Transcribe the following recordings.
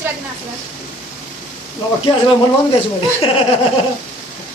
आशीर्वाद दिन आशीर्वाद अब के आशीर्वाद मनमा पनि दिएछु मैले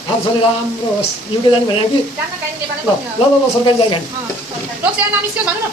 हाम्रो छोरी राम्रो होस् युके जाने भनेको कि जान्न काहीँ नेपालमै ल बस्ने ल ल सरकारी जाने खाने लोकसेवा नामिस्यो भन्नु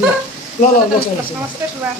न ल ल ल नमस्ते सुभा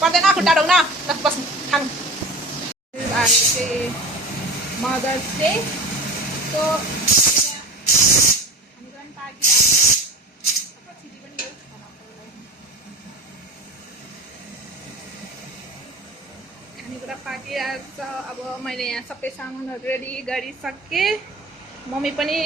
पर्दैन खुट्टा ढोग्न ल बस्नु खानु आज चाहिँ मदर्स डे सो हामी पनि पार्टी छिटी पनि हो खानेकुरा पाकिरहेको छ अब मैले यहाँ सबै सामानहरू रेडी गरिसकेँ मम्मी पनि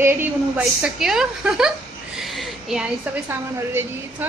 रेडी हुनु भइसक्यो यहाँ सबै सामानहरू रेडी छ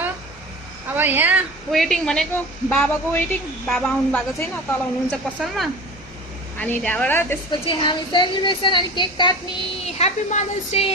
अब यहाँ वेटिङ भनेको बाबाको वेटिङ बाबा आउनु भएको छैन तल हुनुहुन्छ पसलमा अनि त्यहाँबाट त्यसपछि हामी सेलिब्रेसन अनि केक काट्ने ह्याप्पी मदर्स डे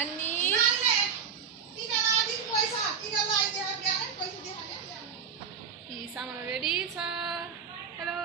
अनि सामान रेडी छ हेलो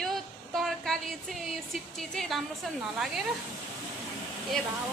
यो तरकारी चाहिँ यो सिटी चाहिँ राम्रोसँग नलागेर ए भाउ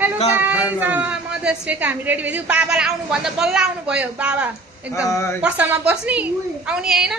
हेलो गाइस मदर्स डेको हामी रेडी भइदियो बाबालाई आउनुभन्दा बल्ल आउनुभयो बाबा एकदम पसलमा बस्ने आउने होइन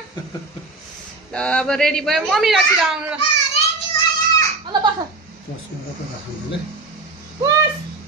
ल अब रेडी भयो मम्मी राखेर आउनु ल बस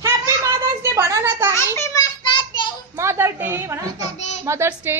ह्याप्पी मदर्स डे भन न त मदर डे भन मदर्स डे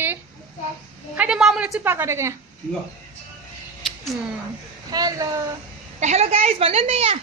खाइदे मम्मीले चुप्पा गरेको यहाँ हेलो हेलो गाइस भन्दै नि यहाँ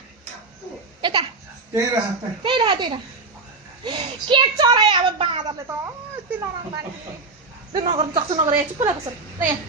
यता त्यही रह केक चलाए अब बाँदरले त यति नराम्रो बानी त्यो नगर्नु सक्छ नगर चुप्प रहेको छ यहाँ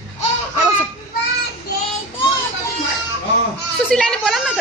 सुशीलाले बोला न त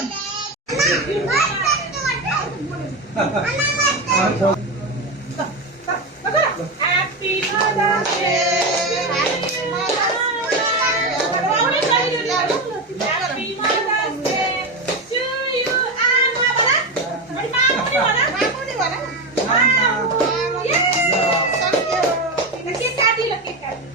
Happy Mother's Day. Happy Mother's Day to you and Mama.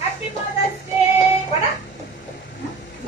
Happy Mother's Day. Mana?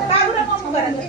Babu dah mau buat lagi.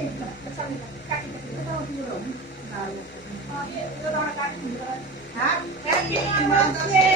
Happy Mother's Day.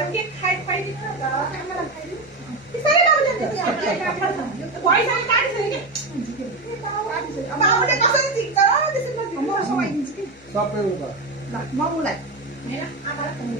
Tapi khai di mana? Kamera khai di. Isari dah boleh jadi. Boy saya kari saya ni. Apa boleh kasar sih? Kalau di sini lagi. Mau sama ini sih. Siapa itu? Nak mau mulai. Mana? Apa nak kamu?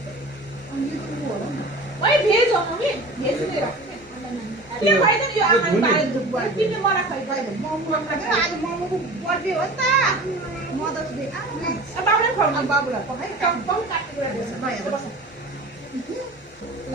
Why veg हो mummy veg they रहा के भएन यो आमा बाहिर दुब्बा तिमीले मलाई खै गयो मम्मी आज मम्मीको बर्थडे हो त मदर्स डे अब बाबुले खुवाउनु बाबुलाई पकाइ टम्पम काटेको रहेछ ल हेर बस ल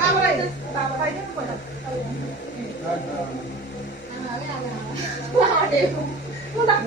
बाबुलाई बाबुलाई दिनु पर्छ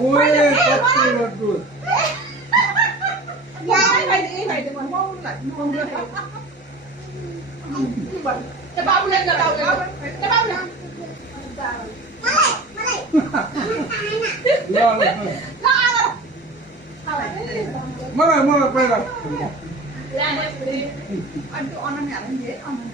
ओए कति लड्डु या भाइ दे मम्मीलाई Babulan na babulan. Babulan. Mana pera. Aduh orang ni orang dia orang.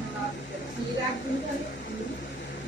Sirak tu kan.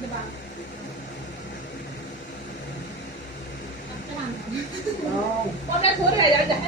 Depan. Oh. Orang tu orang yang dah.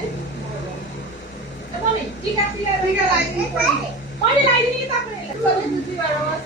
Apa ni? Tiga lagi. Mana lagi ni kita boleh. Sorry tu sih baru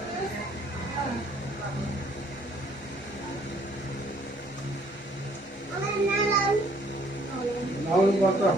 Naun berapa?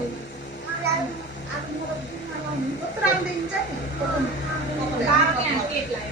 Terang dincak. Terang yang kek lah.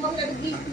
Mau nak begitu.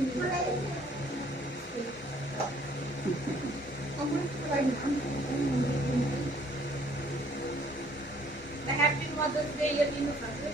The Happy Mother's Day year ini sahaja.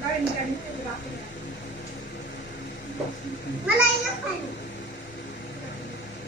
Dari ni kami berapa? Mana yang kan?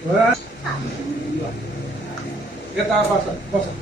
Mana? Kita apa? Bosan.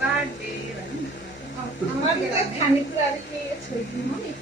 Birthday खानेकुराहरू के छोडिदिनु नि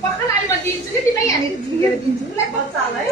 पखाल अहिले म दिन्छु कि तिमीलाई यहाँनिर झुकेर दिन्छु उसलाई बच्चाहरूलाई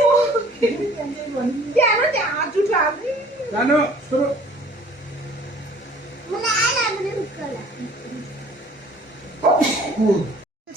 त्यहाँ त्यहाँ जुठो हाल्ने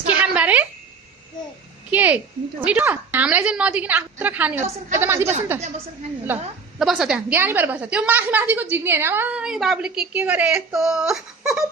के खानु बारे के मिठो हामीलाई चाहिँ नदिकन आफूतिर खाने हो यता माथि बस्नु नि त ल ल बस त्यहाँ ज्ञानी भएर बस त्यो माथि माथिको झिक्ने होइन बाबुले के गरे यस्तो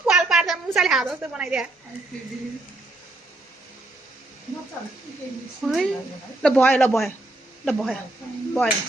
पाल पार्दा मुसाले खाएको जस्तो बनाइदिए ल भयो ल भयो ल भयो भयो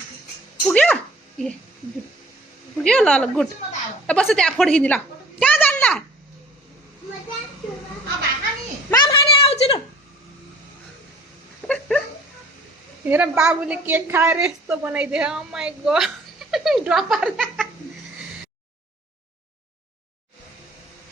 पुग्यो ए पुग्यो ल ल गुड ल बस त्यहाँ फोटो खिच्ने ल कहाँ जानु ल मामानी आउँछु ल हेर बाबुले केक खाएर यस्तो बनाइदिए माइ गॉड ड्रपर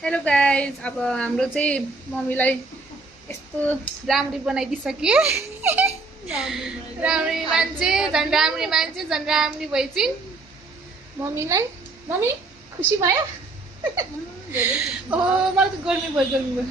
हेलो गाइज अब हाम्रो चाहिँ मम्मीलाई यस्तो राम्री बनाइदिइसके राम्री मान्छे झन् राम्री मान्छे झन् राम्री भएछिन् मम्मीलाई मम्मी खुसी भयो ओ मलाई त गर्मी भयो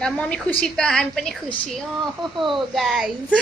र मम्मी खुसी त हामी पनि खुसी हो गाइज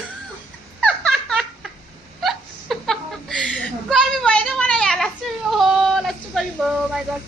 गर्मी भयो त मलाई यहाँ लाग्छ ओहो लाग्छ गर्मी भयो माइ गड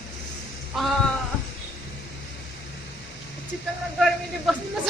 चित्तमा गर्मीले बस्नु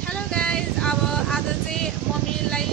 हेलो गाइज अब आज चाहिँ मम्मीलाई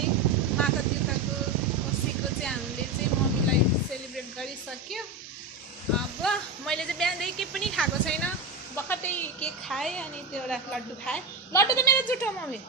माघे तीर्थको औँसीको चाहिँ हामीले चाहिँ मम्मीलाई सेलिब्रेट गरिसक्यो अब मैले चाहिँ बिहानदेखि केही पनि खाएको छैन बखतै केक खाएँ अनि त्यो एउटा लड्डु खाएँ लड्डु त मेरो जुठो मम्मी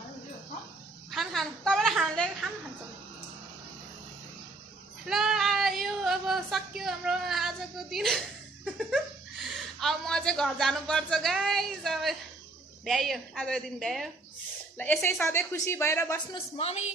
खानु तपाईँलाई खानुले खान्छ ल यो अब सक्यो हाम्रो आजको दिन अब म चाहिँ घर जानुपर्छ गाइस अब भ्यायो आजको दिन भ्यायो ल यसै सधैँ खुसी भएर बस्नुहोस् मम्मी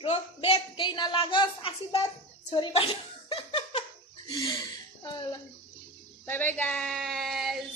रोग बेद केही नलागोस् आशीर्वाद छोरीबाट ल बाई बाई गाइस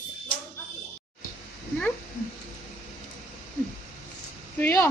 प्रियो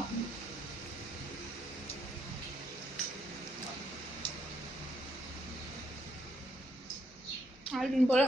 हालिदिनु पर्यो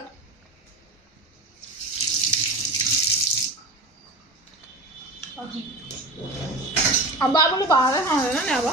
अब बाबुले भात खाँदैन नि अब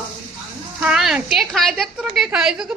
खाएँ के खाएँ त्यत्रो के खाइसक्यो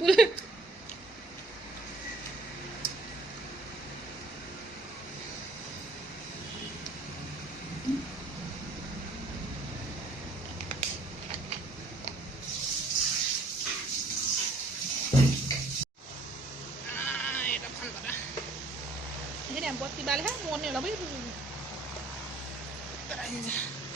पुरै बत्ती बाले मर्ने होला भाइ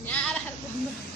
यहाँ राखेर